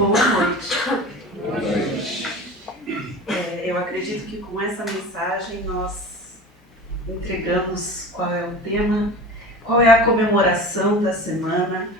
Boa noite. Eu acredito que com essa mensagem nós entregamos qual é o tema, qual é a comemoração da semana,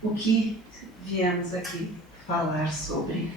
o que viemos aqui falar sobre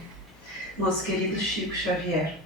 nosso querido Chico Xavier.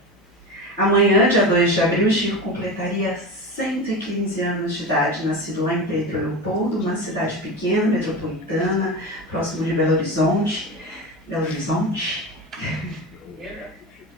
Amanhã, dia 2 de abril, Chico completaria 115 anos de idade, nascido lá em Pedro Leopoldo, uma cidade pequena, metropolitana, próximo de Belo Horizonte.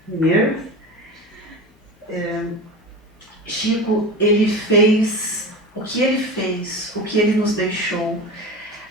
Mineiro. Chico, ele fez o que ele nos deixou,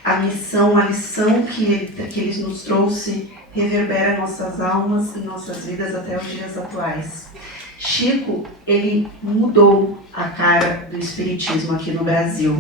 a missão, a lição que ele nos trouxe, reverbera nossas almas e nossas vidas até os dias atuais. Chico, ele mudou a cara do espiritismo aqui no Brasil.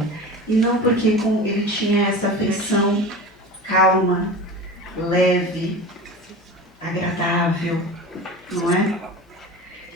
E não porque ele tinha essa feição calma, leve, agradável, não é?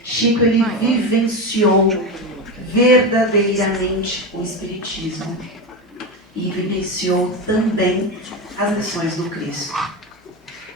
Chico, ele vivenciou verdadeiramente o espiritismo e vivenciou também as lições do Cristo.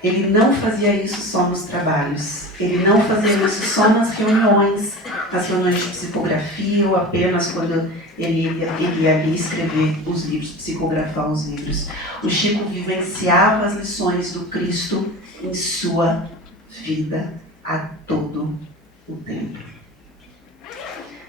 Ele não fazia isso só nos trabalhos, ele não fazia isso só nas reuniões de psicografia ou apenas quando ele ia ali escrever os livros, psicografar os livros. O Chico vivenciava as lições do Cristo em sua vida a todo o tempo.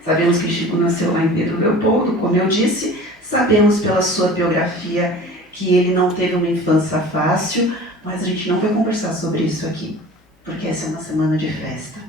Sabemos que Chico nasceu lá em Pedro Leopoldo, como eu disse, sabemos pela sua biografia que ele não teve uma infância fácil, mas a gente não vai conversar sobre isso aqui, porque essa é uma semana de festa.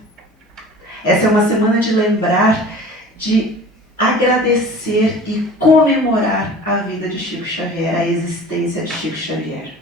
Essa é uma semana de lembrar, de agradecer e comemorar a vida de Chico Xavier, a existência de Chico Xavier.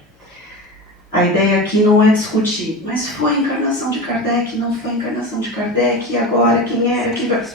A ideia aqui não é discutir, mas foi a encarnação de Kardec, não foi a encarnação de Kardec, e agora quem era, quem vai...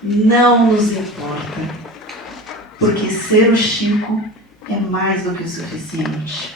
Não nos importa, porque ser o Chico é mais do que o suficiente.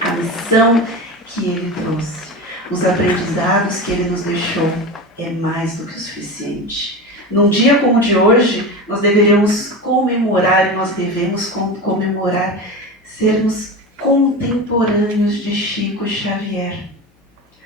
A missão que ele trouxe, os aprendizados que ele nos deixou, é mais do que o suficiente. Num dia como o de hoje, nós deveríamos comemorar, e nós devemos comemorar, sermos contemporâneos de Chico Xavier.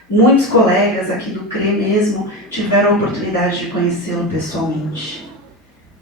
Muitos colegas aqui do CRE mesmo tiveram a oportunidade de conhecê-lo pessoalmente.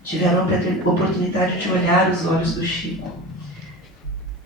Tiveram a oportunidade de olhar os olhos do Chico.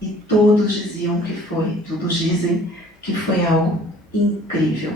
E todos diziam que foi, todos dizem que foi algo incrível.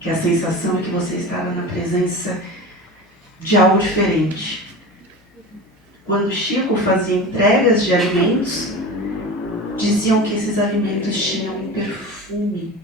Que a sensação é que você estava na presença de algo diferente. Quando Chico fazia entregas de alimentos, diziam que esses alimentos tinham um perfume.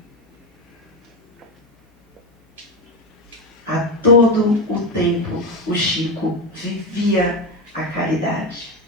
A todo o tempo, o Chico vivia a caridade.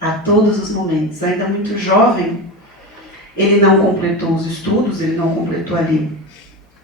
A todos os momentos. Ainda muito jovem, ele não completou os estudos, ele não completou ali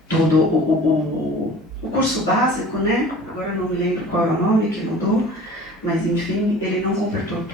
todo o curso básico, né? Agora não me lembro qual é o nome que mudou, mas enfim, ele não completou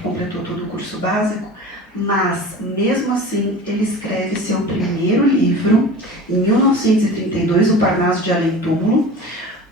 todo o curso básico, mas mesmo assim ele escreve seu primeiro livro, em 1932, O Parnaso de Além Túmulo,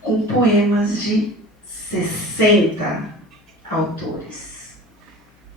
com poemas de 60 autores.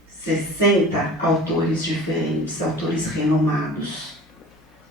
60 autores diferentes, autores renomados.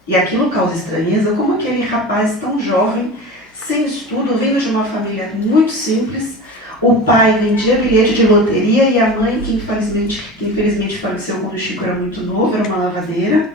E aquilo causa estranheza, como aquele rapaz tão jovem, sem estudo, vindo de uma família muito simples, o pai vendia bilhete de loteria e a mãe, que infelizmente faleceu quando o Chico era muito novo, era uma lavadeira.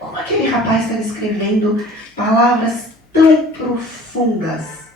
Como aquele rapaz estava escrevendo palavras tão profundas?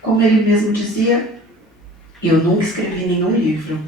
Como ele mesmo dizia, eu nunca escrevi nenhum livro.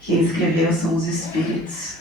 Quem escreveu são os espíritos.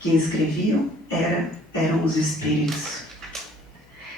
Quem escreviam eram os espíritos.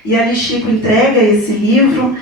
E ali Chico entrega esse livro,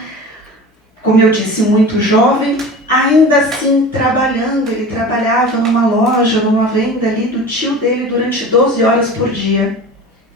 como eu disse, muito jovem, ainda assim trabalhando. Ele trabalhava numa loja, numa venda ali do tio dele durante 12 horas por dia.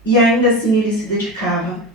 E ainda assim ele se dedicava.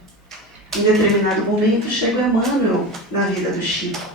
Em determinado momento chega Emmanuel na vida do Chico.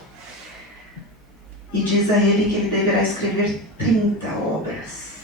E diz a ele que ele deverá escrever 30 obras.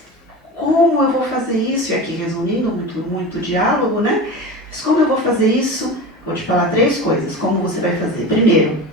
Como eu vou fazer isso? E aqui resumindo, muito diálogo, né? Mas como eu vou fazer isso? Vou te falar 3 coisas. Como você vai fazer? Primeiro,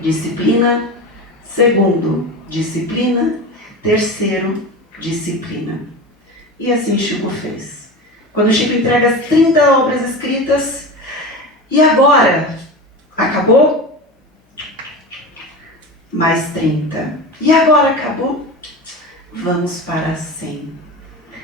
disciplina. Segundo, disciplina. Terceiro, disciplina. E assim Chico fez. Quando o Chico entrega as 30 obras escritas, e agora? Acabou? Mais 30. E agora acabou? Vamos para 100.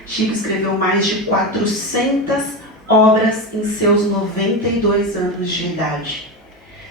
Chico escreveu mais de 400 obras em seus 92 anos de idade.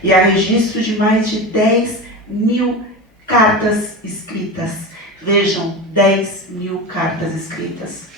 E há registro de mais de 10.000 cartas escritas. Vejam, 10.000 cartas escritas.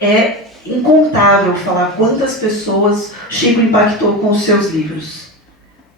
É incontável falar quantas pessoas Chico impactou com os seus livros.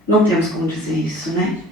Não temos como dizer isso, né?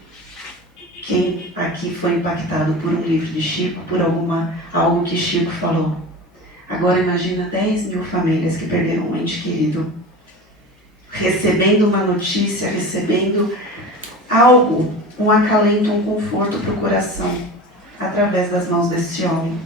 Quem aqui foi impactado por um livro de Chico, por algo que Chico falou? Agora imagina 10.000 famílias que perderam um ente querido, recebendo uma notícia, recebendo algo, um acalento, um conforto para o coração, através das mãos desse homem.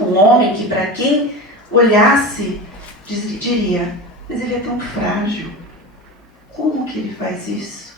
Um homem que, para quem olhasse, diria, mas ele é tão frágil. Como que ele faz isso?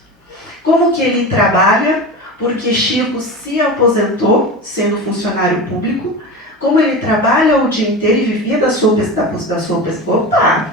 Como que ele trabalha? Porque Chico se aposentou, sendo funcionário público. Como ele trabalha o dia inteiro e vivia da sua aposentadoria,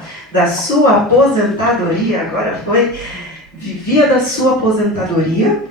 vivia da sua aposentadoria,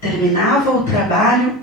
terminava o trabalho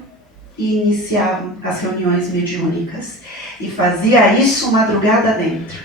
e iniciava as reuniões mediúnicas. E fazia isso madrugada dentro,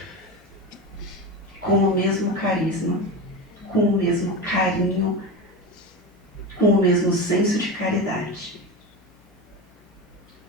com o mesmo carisma, com o mesmo carinho, com o mesmo senso de caridade.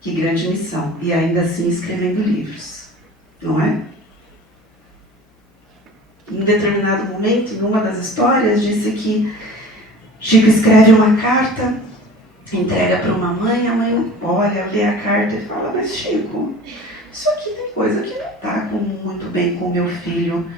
Que grande missão. E ainda assim escrevendo livros, não é? Em um determinado momento, numa das histórias, disse que Chico escreve uma carta, entrega para uma mãe, a mãe olha, lê a carta e fala, mas Chico, isso aqui tem coisa que não está muito bem com o meu filho.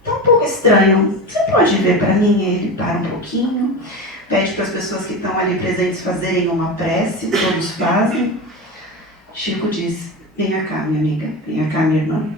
Está um pouco estranho. Você pode ver para mim? Ele para um pouquinho, pede para as pessoas que estão ali presentes fazerem uma prece, todos fazem. Chico diz, venha cá, minha amiga, venha cá, minha irmã.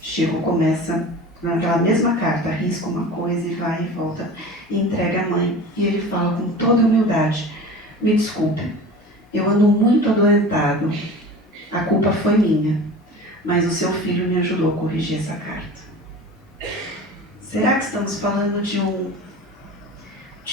Chico começa, naquela mesma carta, arrisca uma coisa e vai e volta, e entrega à mãe. E ele fala com toda humildade, me desculpe, eu ando muito adoentado, a culpa foi minha, mas o seu filho me ajudou a corrigir essa carta. Será que estamos falando de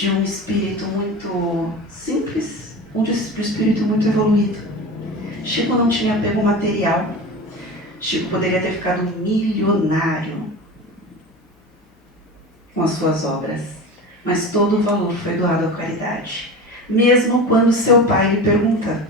um espírito muito simples, um espírito muito evoluído? Chico não tinha apego material. Chico poderia ter ficado milionário com as suas obras, mas todo o valor foi doado à caridade. Mesmo quando seu pai lhe pergunta,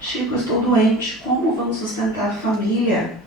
Chico, eu estou doente, como vamos sustentar a família?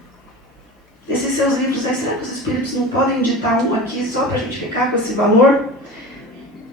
Esses seus livros aí, será que os espíritos não podem editar um aqui só para a gente ficar com esse valor?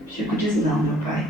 Chico diz, não, meu pai.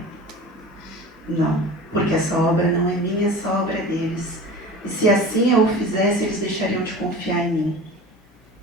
Não, porque essa obra não é minha, essa obra é deles. E se assim eu o fizesse, eles deixariam de confiar em mim.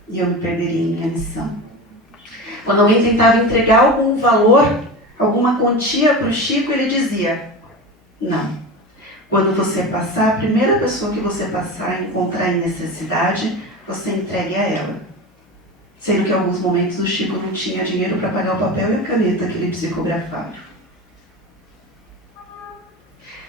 E eu me perderia em minha missão. Quando alguém tentava entregar algum valor, alguma quantia para o Chico, ele dizia, não. Quando você passar, a primeira pessoa que você passar e encontrar em necessidade, você entregue a ela. Sendo que em alguns momentos o Chico não tinha dinheiro para pagar o papel e a caneta que ele psicografava.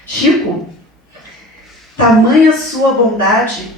Chico, tamanha a sua bondade,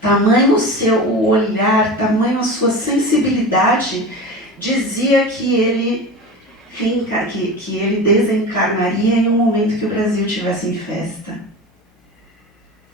tamanho o seu olhar, tamanho a sua sensibilidade, dizia que ele desencarnaria em um momento que o Brasil estivesse em festa.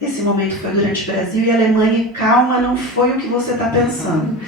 Esse momento foi durante o Brasil e a Alemanha, e calma, não foi o que você está pensando.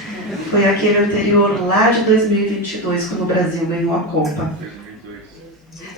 Foi aquele anterior, lá de 2022, quando o Brasil ganhou a Copa.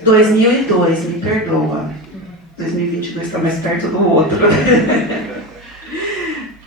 2002, me perdoa. 2022 está mais perto do outro.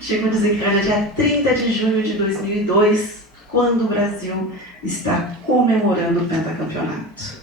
Chico desencarna dia 30 de junho de 2002, quando o Brasil está comemorando o pentacampeonato.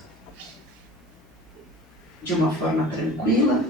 De uma forma tranquila,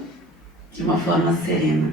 de uma forma serena.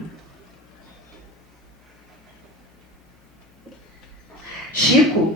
Chico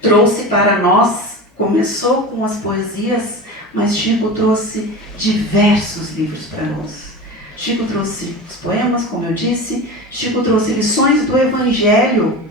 trouxe para nós, começou com as poesias, mas Chico trouxe diversos livros para nós. Chico trouxe os poemas, como eu disse, Chico trouxe lições do Evangelho,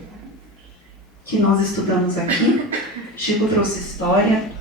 que nós estudamos aqui, Chico trouxe história,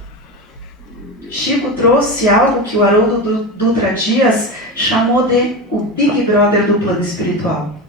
Chico trouxe algo que o Haroldo Dutra Dias chamou de o Big Brother do plano espiritual.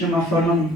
de uma forma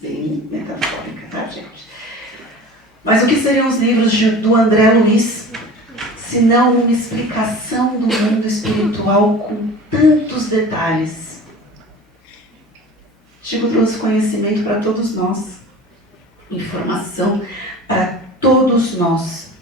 bem metafórica, tá, gente? Mas o que seriam os livros do André Luiz, se não uma explicação do mundo espiritual com tantos detalhes? Chico trouxe conhecimento para todos nós, informação para todos nós.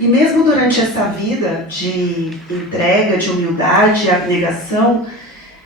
E mesmo durante essa vida de entrega, de humildade, abnegação,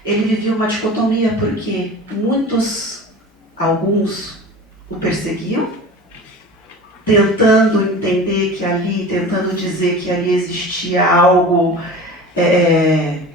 ele vivia uma dicotomia, porque alguns o perseguiam, tentando entender que ali, tentando dizer que ali existia algo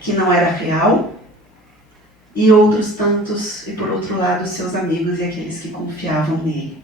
que não era real, e outros tantos, e por outro lado, seus amigos e aqueles que confiavam nele.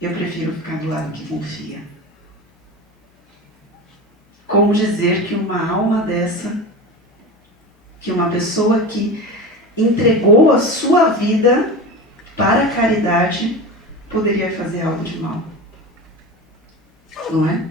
Eu prefiro ficar do lado que confia. Como dizer que uma alma dessa, que uma pessoa que entregou a sua vida para a caridade, poderia fazer algo de mal? Não é?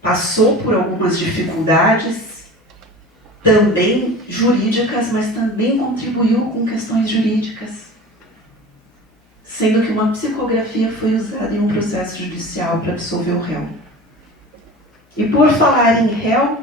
Passou por algumas dificuldades, também jurídicas, mas também contribuiu com questões jurídicas. Sendo que uma psicografia foi usada em um processo judicial para absolver o réu. E por falar em réu,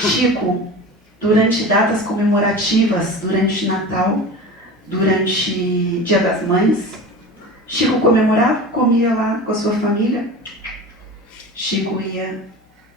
Chico, durante datas comemorativas, durante Natal, durante Dia das Mães, Chico comemorava, comia lá com a sua família. Chico ia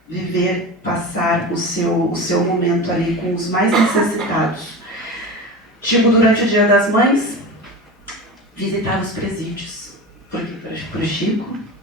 viver, passar o seu momento ali com os mais necessitados. Chico, durante o Dia das Mães, visitava os presídios, porque para o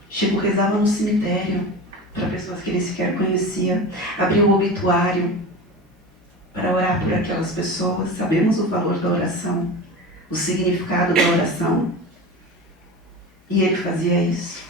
Chico rezava no cemitério, para pessoas que ele sequer conhecia, abria o obituário para orar por aquelas pessoas. Sabemos o valor da oração, o significado da oração, e ele fazia isso.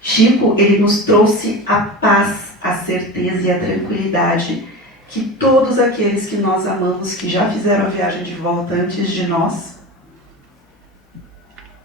Chico, ele nos trouxe a paz, a certeza e a tranquilidade que todos aqueles que nós amamos, que já fizeram a viagem de volta antes de nós,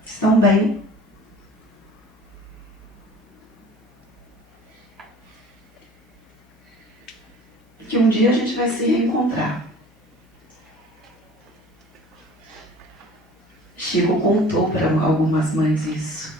estão bem. Que um dia a gente vai se reencontrar. Chico contou para algumas mães isso,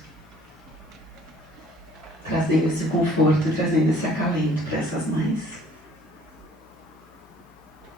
trazendo esse conforto e trazendo esse acalento para essas mães.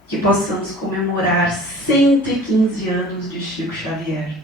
Que possamos comemorar 115 anos de Chico Xavier.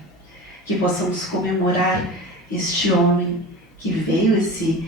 Que possamos comemorar este homem que veio, esse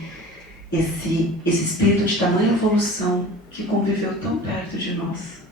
espírito de tamanha evolução, que conviveu tão perto de nós,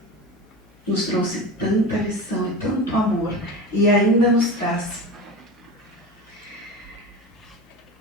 nos trouxe tanta lição e tanto amor, e ainda nos traz.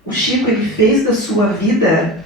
O Chico, ele fez da sua vida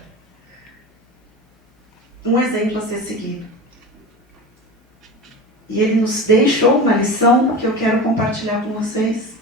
um exemplo a ser seguido. E ele nos deixou uma lição que eu quero compartilhar com vocês.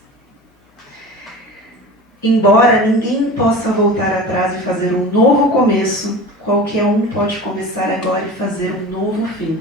Embora ninguém possa voltar atrás e fazer um novo começo, qualquer um pode começar agora e fazer um novo fim.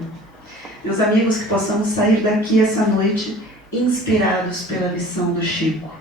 Meus amigos, que possamos sair daqui essa noite inspirados pela lição do Chico.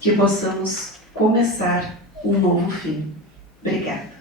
Que possamos começar um novo fim. Obrigada.